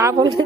যা বলতে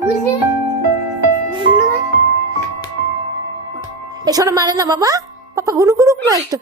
এসো না, মানে না বাবা, পাপা গুনু গুনুক না একটু।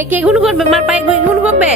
এ কে গুনু করবে? মার পায়ে গুনু করবে?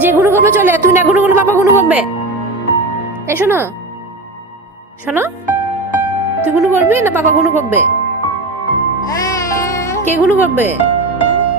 যে গুনু করবে চলে, তুই না গুনু করলে পাপা গুনু করবে। এসো না, শোনো, তুই গুনু করবি না পাপা গুনু করবে? কে গুনু করবে?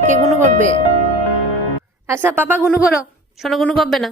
কে গুনু করবে? আচ্ছা পাপা গুনু করো, শোনো গুনু করবে না,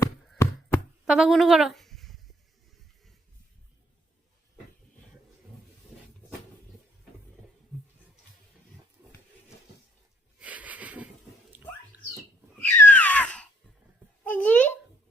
পাপা গুনু করো।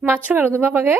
মারছো কেন তুমি পাপাকে?